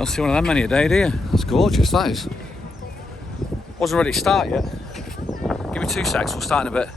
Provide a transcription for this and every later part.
don't see one of them many a day, do you? That's gorgeous, that is. Wasn't ready to start yet. Give me 2 secs, we'll start in a bit.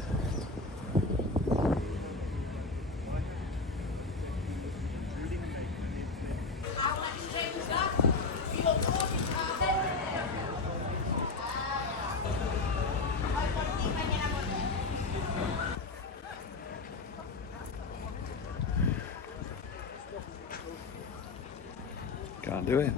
Can't do it.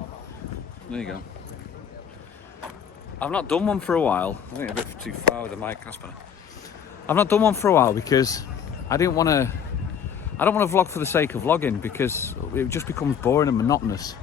There you go. I've not done one for a while. I think a bit too far with the mic, Casper. I've not done one for a while because I don't want to vlog for the sake of vlogging, because it just becomes boring and monotonous.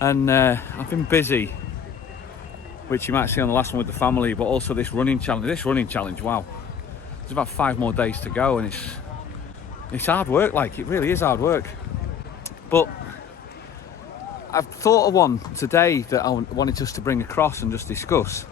And I've been busy, which you might see on the last one with the family, but also this running challenge. Wow, there's about 5 more days to go, and it's hard work. Like, it really is hard work. But I've thought of one today that I wanted us to bring across and just discuss,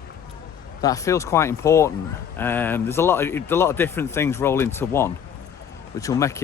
that feels quite important. There's a lot of different things roll into one, which will make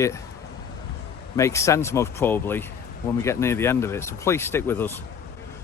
sense most probably when we get near the end of it. So please stick with us.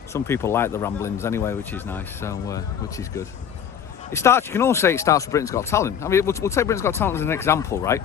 Some people like the ramblings anyway, which is nice. So which is good. You can all say it starts with Britain's Got Talent. I mean, we'll take Britain's Got Talent as an example, right?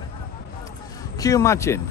Can you imagine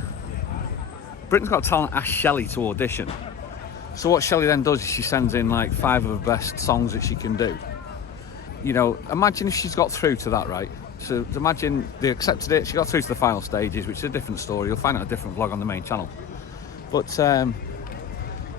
Britain's Got Talent asked Shelley to audition? So what Shelley then does is she sends in like 5 of her best songs that she can do. You know, imagine if she's got through to that, right? So imagine they accepted it, she got through to the final stages, which is a different story. You'll find out a different vlog on the main channel. But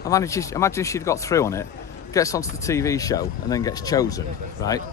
imagine if she'd got through on it, gets onto the TV show and then gets chosen, right?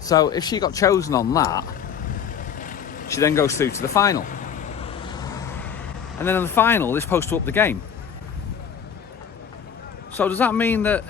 So if she got chosen on that, she then goes through to the final. And then in the final, they're supposed to up the game. So does that mean that,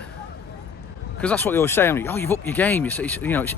because that's what they always say, I mean, oh, you've upped your game, it's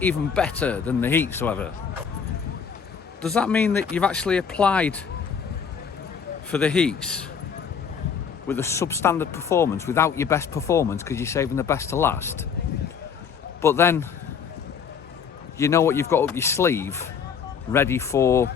even better than the heats or whatever. Does that mean that you've actually applied for the heats with a substandard performance, without your best performance, because you're saving the best to last? But then, you know what you've got up your sleeve, ready for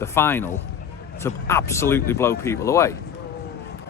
the final, to absolutely blow people away.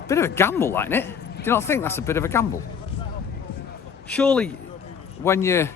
Bit of a gamble, like, isn't it? Do you not think that's a bit of a gamble? Surely, when you're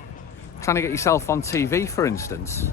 trying to get yourself on TV, for instance,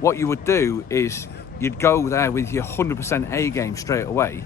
what you would do is you'd go there with your 100% A game straight away.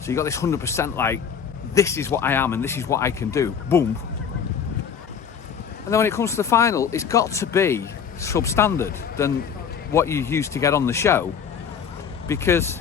So you got this 100% like, this is what I am and this is what I can do. Boom. And then when it comes to the final, it's got to be substandard than what you used to get on the show, because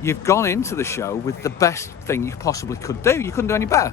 you've gone into the show with the best thing you possibly could do. You couldn't do any better,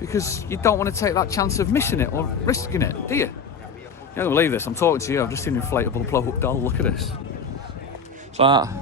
because you don't want to take that chance of missing it or risking it, do you? You don't believe this, I'm talking to you, I've just seen an inflatable blow-up doll, look at this. It's like that.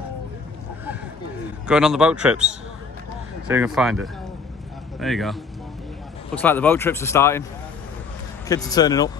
Going on the boat trips, see if you can find it. There you go. Looks like the boat trips are starting. Kids are turning up.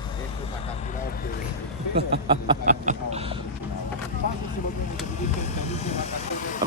I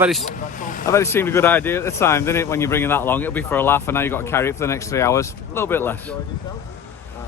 bet it seemed a good idea at the time, didn't it, when you're bringing that along? It'll be for a laugh, and now you've got to carry it for the next 3 hours. A little bit less.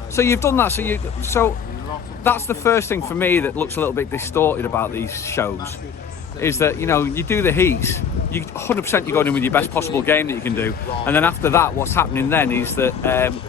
So you've done that, so that's the first thing for me that looks a little bit distorted about these shows, is that, you know, you do the heats, 100% you're going in with your best possible game that you can do, and then after that, what's happening then is that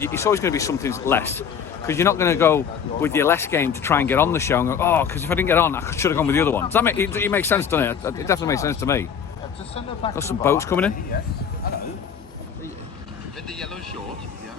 it's always going to be something less, because you're not going to go with your less game to try and get on the show and go, oh, because if I didn't get on, I should have gone with the other one. Does that make it makes sense, doesn't it? It definitely makes sense to me. Got some boats coming in. Yes. Hello. With the yellow short. Yeah.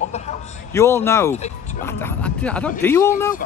Of the house. You all know. I don't. Do you all know?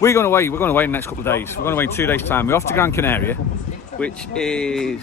We're going away. We're going away in the next couple of days. We're going away in 2 days' time. We're off to Gran Canaria, which is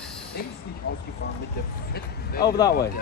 over that way.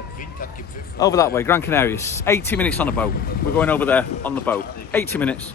Over that way, Gran Canaria. 80 minutes on a boat. We're going over there on the boat. 80 minutes.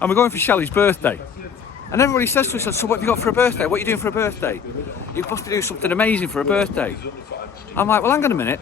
And we're going for Shelley's birthday. And everybody says to us, so what have you got for a birthday? What are you doing for a birthday? You're supposed to do something amazing for a birthday. I'm like, well, hang on a minute.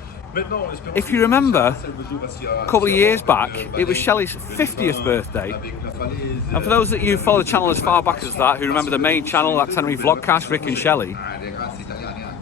If you remember, a couple of years back, it was Shelley's 50th birthday. And for those of you who follow the channel as far back as that, who remember the main channel, that Tenerife vlogcast, Rick and Shelley,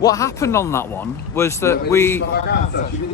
what happened on that one was that we... Does he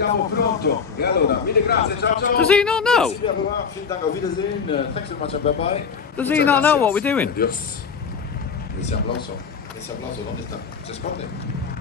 not know? Does he not know what we're doing?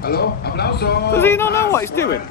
Hello, applauso. Does he not know what he's doing?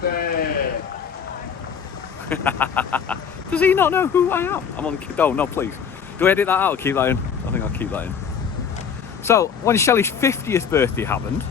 Does he not know who I am? I'm on the... No, please. Do I edit that out or keep that in? I think I'll keep that in. So, when Shelley's 50th birthday happened,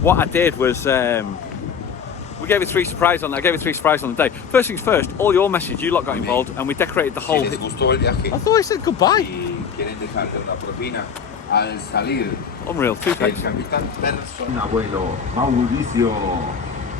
what I did was... we gave her 3 surprises on. I gave her 3 surprises on the day. First things first, all your messages, you lot got involved, and we decorated the whole... ¿Les gustó el viaje? I thought I said goodbye. Y quieren dejarle una propina al salir. Unreal, 2 El pages. capitán Person, abuelo Mauricio.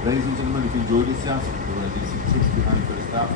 Ladies and gentlemen, if you enjoyed this, yes, we're going to do some tips behind first up.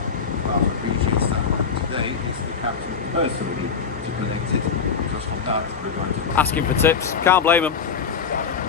Well, the feature is that today is the captain personally to collect it. Just from that, we're going to... Asking for tips. Can't blame him.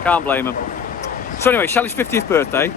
Can't blame him. So anyway, Shelley's 50th birthday.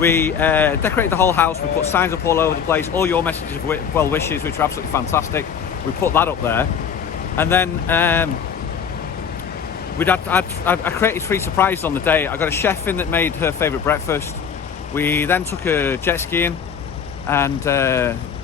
We decorated the whole house. We put signs up all over the place. All your messages of well wishes, which are absolutely fantastic. We put that up there. And then I created 3 surprises on the day. I got a chef in that made her favourite breakfast. We then took her jet skiing, and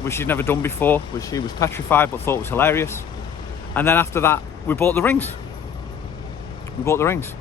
which she'd never done before, which she was petrified but thought was hilarious. And then after that, we bought the rings. We bought the rings.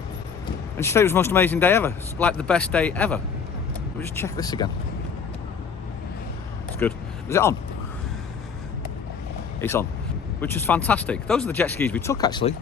And she said it was the most amazing day ever. It's like the best day ever. Let me just check this again. It's good. Is it on? It's on. Which is fantastic. Those are the jet skis we took, actually.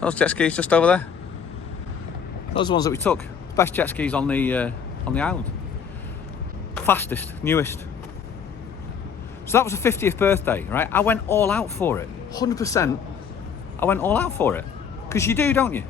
Those jet skis just over there. Those are the ones that we took. Best jet skis on the island. Fastest, newest. So that was the 50th birthday, right? I went all out for it. 100%. I went all out for it. Because you do, don't you?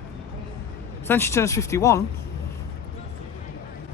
So then she turns 51. Do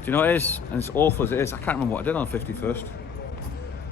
you know what it is? And it's awful as it is. I can't remember what I did on the 51st.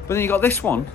But then you got this one.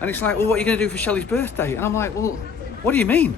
And it's like, well, what are you going to do for Shelley's birthday? And I'm like, well, what do you mean?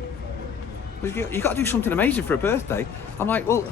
Well, you got to do something amazing for a birthday. I'm like, well,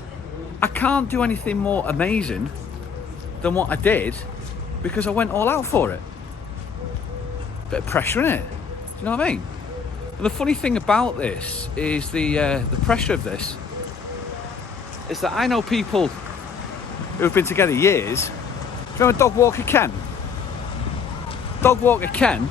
I can't do anything more amazing than what I did because I went all out for it. Bit of pressure in it. Do you know what I mean? And the funny thing about this is the pressure of this is that I know people who have been together years. Do you remember Dog Walker Ken? Dog Walker Ken,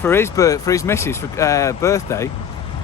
for his missus birthday,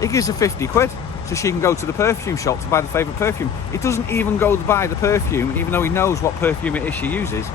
he gives her 50 quid so she can go to the perfume shop to buy the favourite perfume. He doesn't even go to buy the perfume, even though he knows what perfume it is she uses.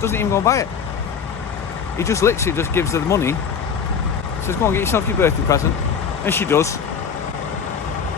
Doesn't even go and buy it. He just literally just gives her the money, says, go on, get yourself your birthday present, and she does.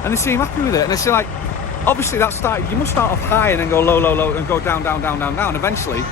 And they seem happy with it, and they say, like, obviously that started, you must start off high and then go low, low, low, and go down, down, down, down, down, eventually,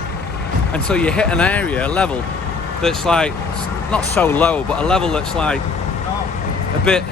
until you hit an area, a level that's like, not so low, but a level that's like a bit,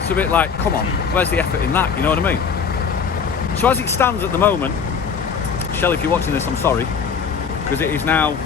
it's a bit like, come on, where's the effort in that, you know what I mean? So as it stands at the moment, Shelley, if you're watching this, I'm sorry, because it is now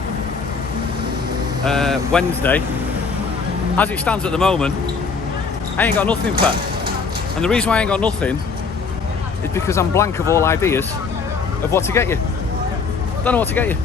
Wednesday. As it stands at the moment, I ain't got nothing, pet. And the reason why I ain't got nothing is because I'm blank of all ideas of what to get you. Don't know what to get you.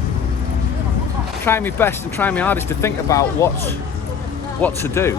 Trying my best and trying my hardest to think about what to do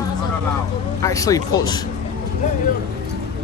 actually puts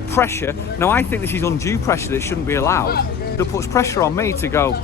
pressure. Now I think this is undue pressure that shouldn't be allowed. That puts pressure on me to go,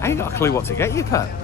I ain't got a clue what to get you, pet.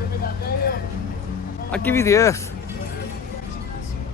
I'd give you the earth.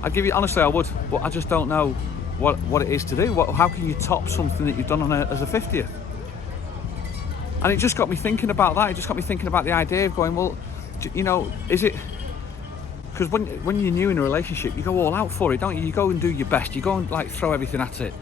I'd give you, honestly I would, but I just don't know what it is to do. How can you top something that you've done as a 50th? And it just got me thinking about that. It just got me thinking about the idea of going, well, you know, is it, because when you're new in a relationship, you go all out for it, don't you? You go and do your best. You go and like throw everything at it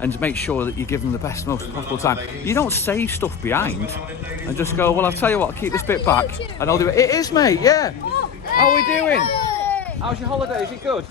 and make sure that you give them the best, most possible time. You don't save stuff behind and just go, well, I'll tell you what, I'll keep this bit back and I'll do it. It is, mate, yeah. How are we doing? How's your holiday? Is it good?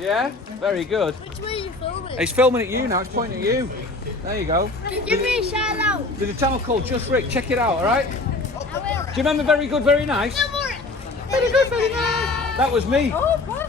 Yeah? Very good. Which way are you filming? He's filming at you now, it's pointing at you. There you go. Give me a shout out. There's a channel called Just Rick, check it out, alright? I will. Do you remember Very Good, Very Nice? No more. Very good, very nice. That was me.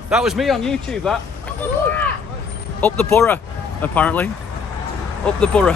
That was me on YouTube, that. Up the borough, apparently. Up the borough.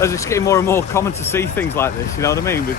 As it's getting more and more common to see things like this, you know what I mean? With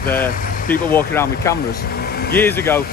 people walking around with cameras. Years ago,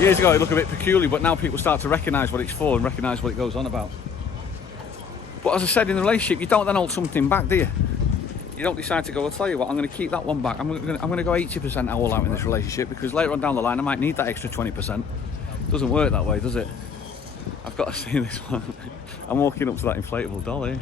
it looked a bit peculiar, but now people start to recognise what it's for and recognise what it goes on about. But as I said, in the relationship, you don't then hold something back, do you? You don't decide to go, I'll tell you what, I'm going to keep that one back. I'm going to go 80% all out in this relationship because later on down the line, I might need that extra 20%. Doesn't work that way, does it? I've got to see this one. I'm walking up to that inflatable doll here.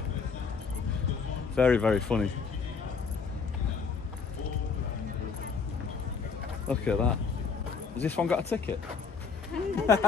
Very, very funny. Look at that. Has this one got a ticket? Look at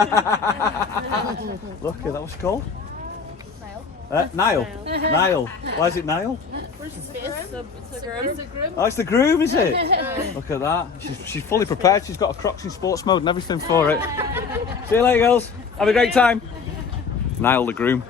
that, what's it called? Niall. Niall. Why is it Niall? It's the groom. Oh, it's the groom, is it? Look at that. She's fully prepared. She's got a Crocs in sports mode and everything for it. See you later, girls. Have a great time. Niall the groom.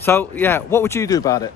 So, yeah, what would you do about it?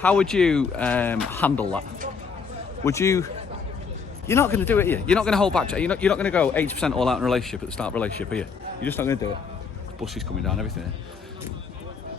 How would you handle that? Would you... You're not going to do it, are you? You're not going to hold back. You're not going to go 80% all out in a relationship at the start of a relationship, are you? You're just not going to do it. Bus is coming down, everything.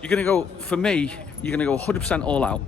You're going to go, for me, you're going to go 100% all out.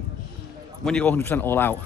When you go 100% all out,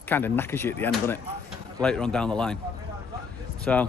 it kind of knackers you at the end, doesn't it? Later on down the line. So,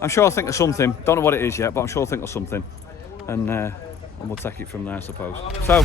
I'm sure I'll think of something. Don't know what it is yet, but I'm sure I'll think of something. And we'll take it from there, I suppose. So,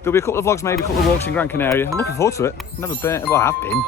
there'll be a couple of vlogs, maybe a couple of walks in Gran Canaria. I'm looking forward to it. Never been, well, I have been.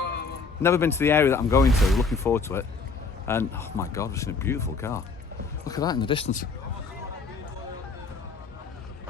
Never been to the area that I'm going to. Looking forward to it. And, oh my God, we've seen a beautiful car. Look at that in the distance.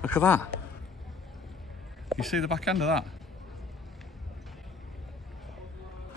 Look at that. You see the back end of that?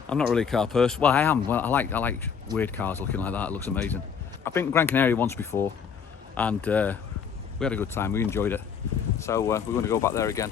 I'm not really a car person. Well, I am. Well, I like weird cars looking like that. It looks amazing. I've been to Gran Canaria once before, and we had a good time. We enjoyed it. So we're going to go back there again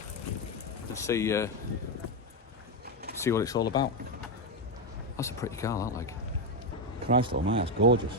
and see what it's all about. That's a pretty car, that, like. Christ almighty, that's gorgeous.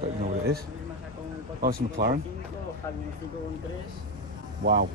Don't even know what it is. Oh, it's a McLaren. Wow.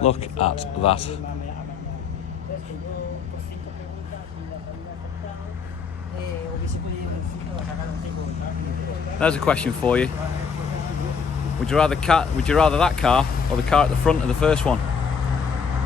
Look at that. There's a question for you. Would you rather that car or the car at the front of the first one?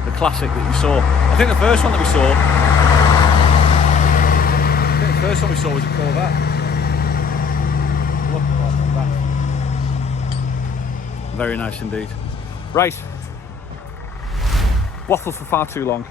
The classic that you saw. I think the first one that we saw. The first one we saw was a Corvette. Look at that. Very nice indeed. Right. Waffled for far too long.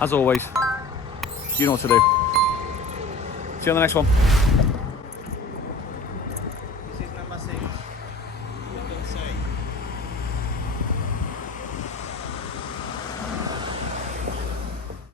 As always, you know what to do. See you on the next one.